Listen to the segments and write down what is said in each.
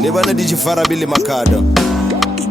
Nebana dijifara bili makado.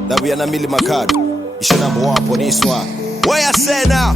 Dabu yana mili makado. Ishona mwapo this one. What you say now?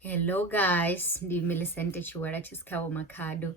Hello guys, ndi Millicent Chiwara Chiskawo Makado.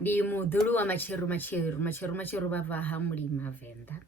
Ndi mudhuru wa macheru bavaha muri mavenda.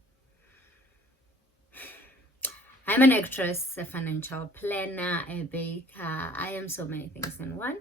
I'm an actress, a financial planner, a baker. I am so many things in one.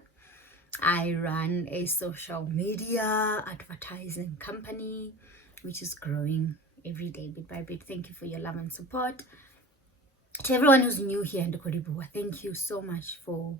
I run a social media advertising company, which is growing every day, bit by bit. Thank you for your love and support. To everyone who's new here in Koribu, thank you so much for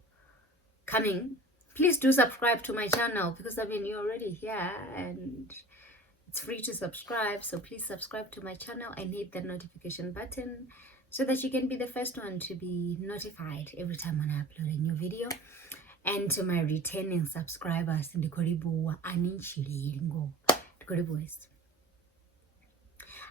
coming. Please do subscribe to my channel because you're already here and it's free to subscribe. So please subscribe to my channel and hit the notification button so that you can be the first one to be notified every time when I upload a new video. And to my returning subscribers in the Koribu,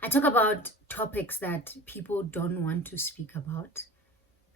I talk about topics that people don't want to speak about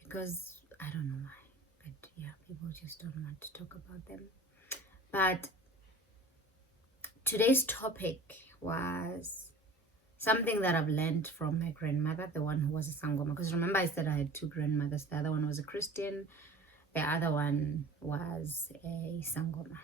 because I don't know why. But yeah, people just don't want to talk about them. But today's topic was something that I've learned from my grandmother, the one who was a Sangoma. Because remember I said I had two grandmothers. The other one was a Christian. The other one was a Sangoma.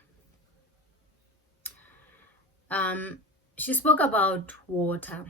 She spoke about water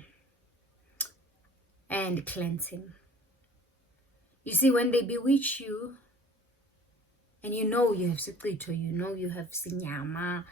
and cleansing. You see, when they bewitch you, and you know you have siqito, you know you have sinyama,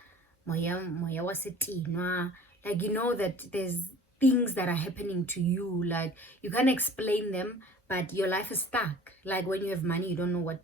moya wasetinwa, like you know that there's things that are happening to you, like you can't explain them, but your life is stuck. Like when you have money, you don't know where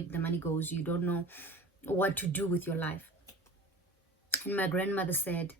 the money goes, you don't know what to do with your life. And my grandmother said,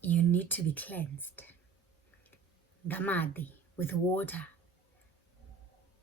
you need to be cleansed. Gamadi, with water.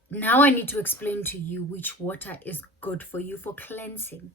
Now I need to explain to you which water is good for you for cleansing.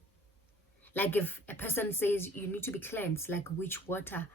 Like if a person says you need to be cleansed, like which water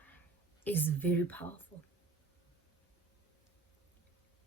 is very powerful.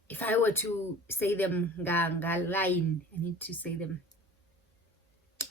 If I were to say them line, I need to say them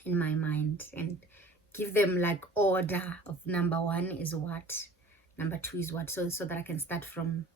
in my mind and give them like order of number one is what, number two is what, so that I can start from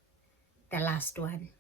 the last one.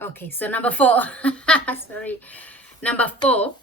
Okay, so number 4, sorry, number 4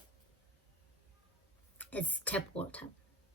is tap water,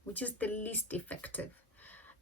which is the least effective.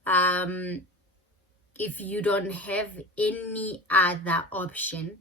If you don't have any other option,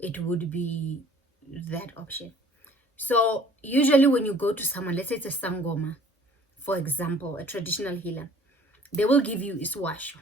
it would be that option. So usually when you go to someone, let's say it's a Sangoma, for example, a traditional healer, they will give you Swash.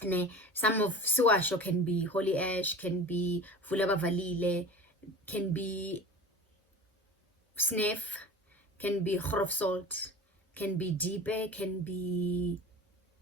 And some of Swash can be holy ash, can be fulaba valile, can be sniff, can be khorof salt, can be dipe, can be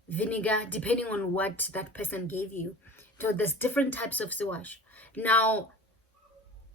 vinegar, depending on what that person gave you. So there's different types of Swash. Now,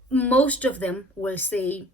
most of them will say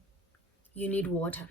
you need water.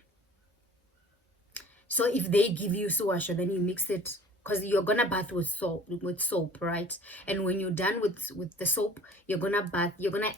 So if they give you Swash, then you mix it, because you're gonna bath with soap, right? And when you're done with the soap, you're gonna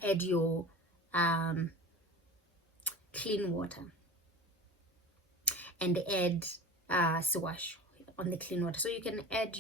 add your clean water and add Swash on the clean water. So you can add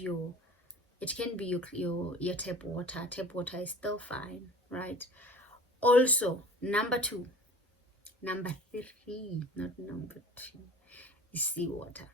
it can be your tap water. Tap water is still fine, right? Also, number 3, not number 2, is seawater.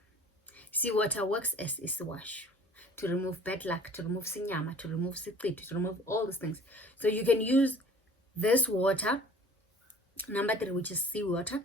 Seawater works as a Swash to remove bad luck, to remove sinyama, to remove siqito, to remove all these things. So you can use this water, number 3, which is seawater,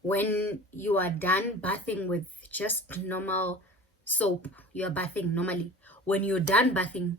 when you are done bathing with just normal soap. You are bathing normally. When you're done bathing,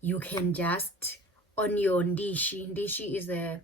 you can just on your ndishi is a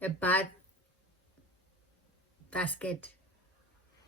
a bath basket,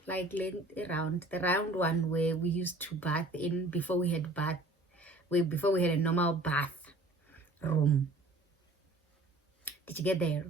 like the round one where we used to bath in before we had a normal bath room. Did you get there?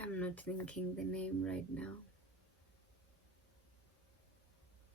I'm not thinking the name right now.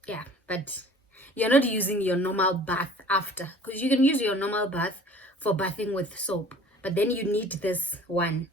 Yeah, but you're not using your normal bath after, because you can use your normal bath for bathing with soap, but then you need this one,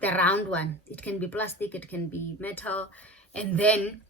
the round one. It can be plastic, it can be metal, and then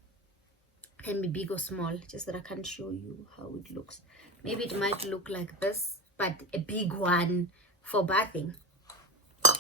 can be big or small, just that I can't show you how it looks. Maybe it might look like this, but a big one for bathing. I'm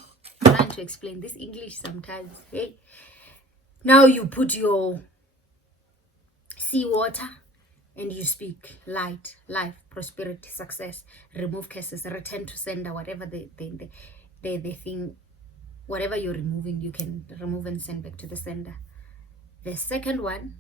trying to explain this English sometimes. Hey, now you put your seawater and you speak light, life, prosperity, success, remove curses, return to sender, whatever the thing, whatever you're removing, you can remove and send back to the sender. The second one,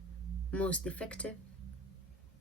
most effective,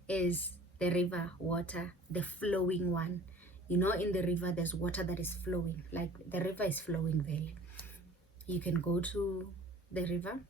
is the river water, the flowing one. You know, in the river there's water that is flowing, like the river is flowing there. You can go to the river,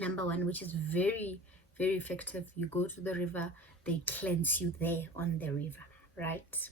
number one, which is very, very effective. You go to the river, they cleanse you there on the river, right?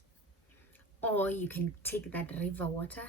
Or you can take that river water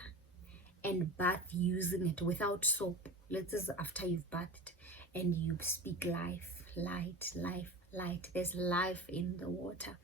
and bath using it without soap. Let's say after you've bathed, and you speak life, light, life, light. There's life in the water,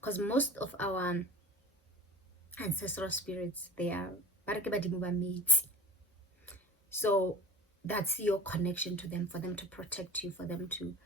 because most of our ancestral spirits, they are, so that's your connection to them, for them to protect you, for them to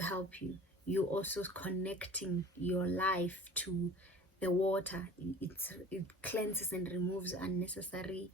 help you. You also connecting your life to the water. It cleanses and removes unnecessary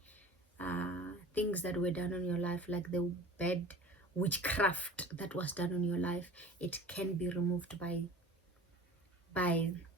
things that were done on your life, like the bad witchcraft that was done on your life. It can be removed by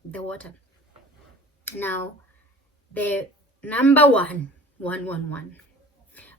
the water. Now, the number one,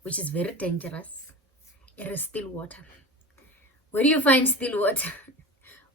which is very dangerous, it is still water. Where do you find still water?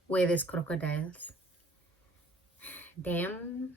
Where there's crocodiles, dam,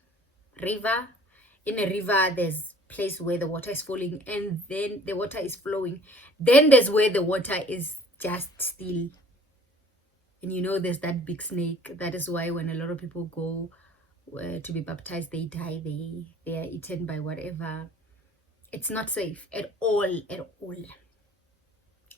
river. In a river, there's place where the water is falling and then the water is flowing. Then there's where the water is just still, and you know there's that big snake. That is why when a lot of people go to be baptized, they die, they are eaten by whatever. It's not safe at all.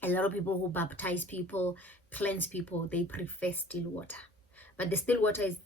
A lot of people who baptize people, cleanse people, they prefer still water. But the still water is,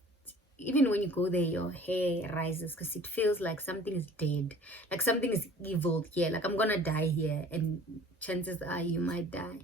even when you go there, your hair rises, because it feels like something is dead, like something is evil here, like I'm gonna die here, and chances are you might die.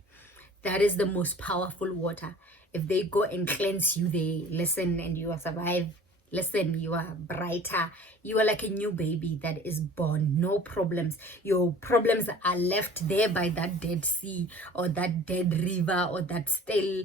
That is the most powerful water. If they go and cleanse you, they listen, and you are survive. Listen, you are brighter. You are like a new baby that is born. No problems. Your problems are left there by that dead sea or that dead river or that still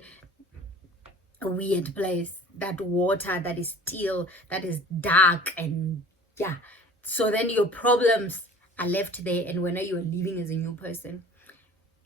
weird place. That water that is still, that is dark, and yeah. So then your problems are left there, and when you are living as a new person.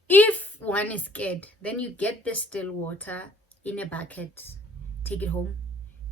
If one is scared, then you get the still water in a bucket, take it home.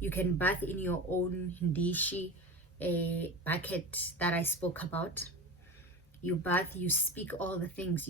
You can bath in your own ndishi bucket that I spoke about. You bath, you speak all the things,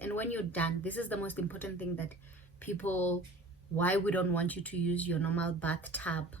and when you're done, this is the most important thing that people, why we don't want you to use your normal bathtub.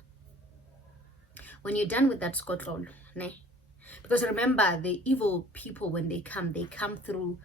When you're done with that skotlol, because remember, the evil people, when they come through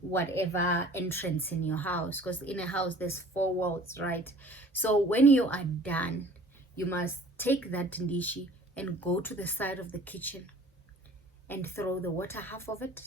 whatever entrance in your house, because in a house there's 4 walls, right? So when you are done, you must take that ndishi and go to the side of the kitchen and throw the water, half of it,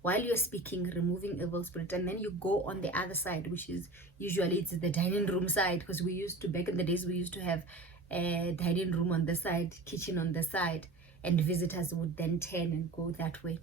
while you're speaking, removing evil spirit. And then you go on the other side, which is usually it's the dining room side, because we used to, back in the days, we used to have a dining room on the side, kitchen on the side, and visitors would then turn and go that way.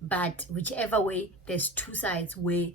But whichever way, there's 2 sides, where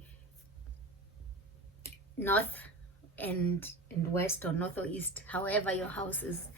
north and west, or north or east, however your house is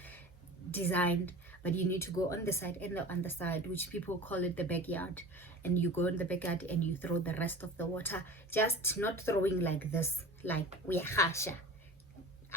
designed. But you need to go on the side and the underside, which people call it the backyard. And you go in the backyard and you throw the rest of the water, just not throwing like this, like we are hasha,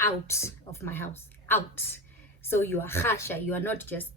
out of my house, out. So you are hasha, you are not just,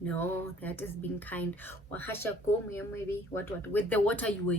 no, that is being kind. Wahasha go maybe what with the water you were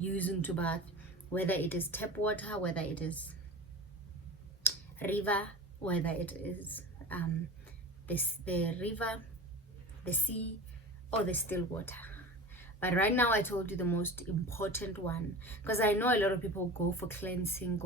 using to bath, whether it is tap water, whether it is river, whether it is the river, the sea, or the still water. But right now I told you the most important one, because I know a lot of people go for cleansing,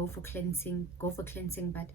but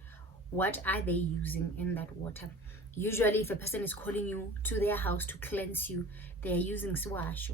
what are they using in that water? Usually if a person is calling you to their house to cleanse you, they are using Swash.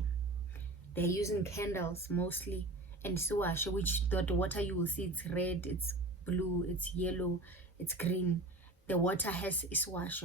They're using candles mostly, and Swash, which the water you will see, it's red, it's blue, it's yellow, it's green. The water has Swash.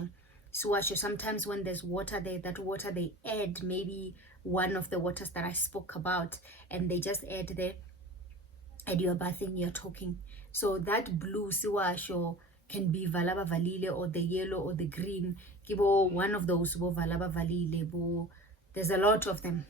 Swash, sometimes when there's water there, that water they add maybe one of the waters that I spoke about, and they just add there, and you're bathing, you're talking. So that blue Swash can be valaba valile, or the yellow or the green. Kibo, one of those bo valaba valile bo. There's a lot of them.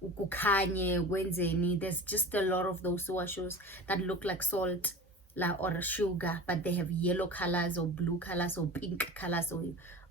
Ukukhanye wenzeni, there's just a lot of those swashes that look like salt or sugar, but they have yellow colors or blue colors or pink colors or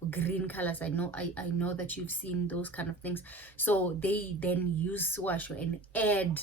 green colors. I know that you've seen those kind of things. So they then use swash and add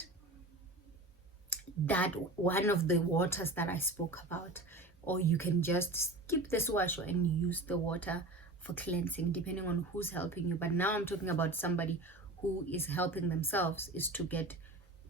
that one of the waters that I spoke about, or you can just skip the swash and use the water for cleansing, depending on who's helping you. But now I'm talking about somebody who is helping themselves, is to get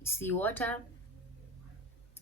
seawater,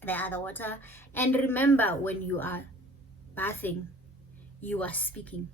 the other water. And remember, when you are bathing, you are speaking.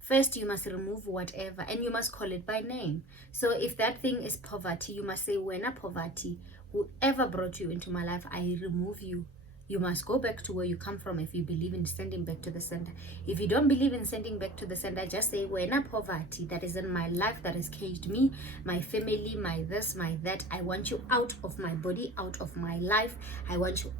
First, you must remove whatever, and you must call it by name. So if that thing is poverty, you must say, "Wena poverty, whoever brought you into my life, I remove you." You must go back to where you come from if you believe in sending back to the center. If you don't believe in sending back to the center, just say, "Wena poverty that is in my life, that has caged me, my family, my this, my that. I want you out of my body, out of my life. I want you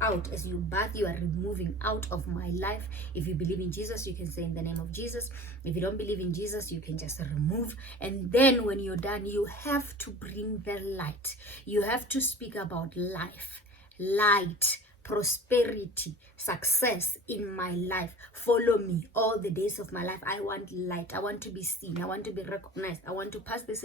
out." As you bath, you are removing out of my life. If you believe in Jesus, you can say, "In the name of Jesus." If you don't believe in Jesus, you can just remove. And then when you're done, you have to bring the light. You have to speak about life, light, prosperity, success in my life. Follow me all the days of my life. I want light. I want to be seen. I want to be recognized. I want to pass these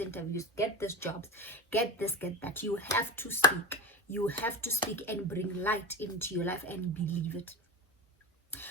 interviews, get these jobs, get this, get that. You have to speak. You have to speak and bring light into your life and believe it.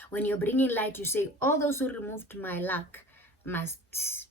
When you're bringing light, you say, "All those who removed my luck must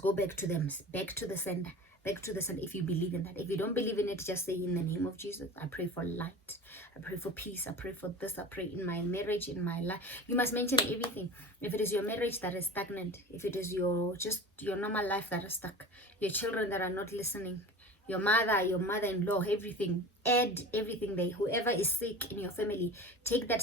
go back to them, back to the sender, back to the sun." If you believe in that. If you don't believe in it, just say, "In the name of Jesus, I pray for light. I pray for peace. I pray for this. I pray in my marriage, in my life." You must mention everything. If it is your marriage that is stagnant, if it is your normal life that is stuck, your children that are not listening, your mother-in-law, everything, add everything there. Whoever is sick in your family, take that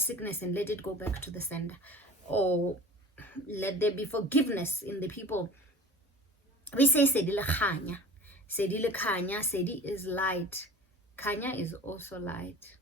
sickness and let it go back to the sender. Or let there be forgiveness in the people. We say sedile khanya. Sedile khanya, sedi is light. Khanya is also light.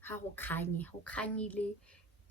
How khanyile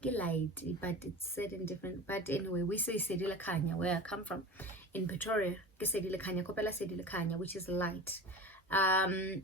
ke light, but it's said in different. But anyway, we say sedile khanya, where I come from in Pretoria. Ke sedile khanya, kopela sedile khanya, which is light, and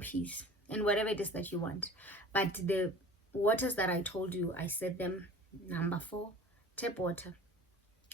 peace, and whatever it is that you want. But the waters that I told you, I said them: number 4, tap water;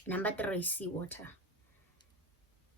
number 3, sea water;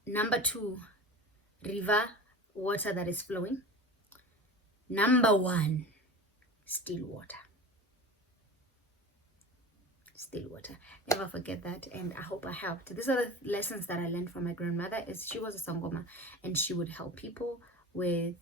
number 2, river water that is flowing; number 1, still water. Still water. Never forget that. And I hope I helped. These are the lessons that I learned from my grandmother. Is she was a sangoma, and she would help people with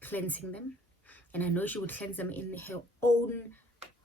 cleansing them. And I know she would cleanse them in her own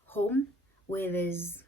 home, where there's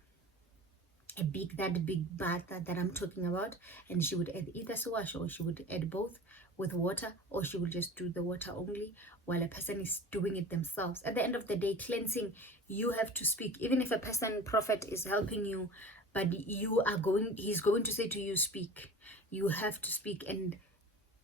that big bath that I'm talking about. And she would add either swash, or she would add both with water, or she would just do the water only while a person is doing it themselves. At the end of the day, cleansing, you have to speak. Even if a person, prophet, is helping you, but he's going to say to you, speak. You have to speak and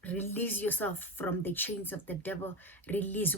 release yourself from the chains of the devil. Release.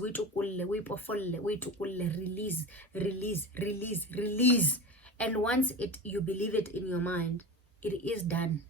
Release. And once you believe it in your mind, it is done.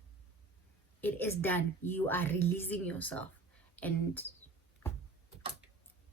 It is done. You are releasing yourself, and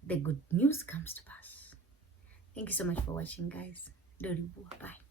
the good news comes to pass. Thank you so much for watching, guys. Bye.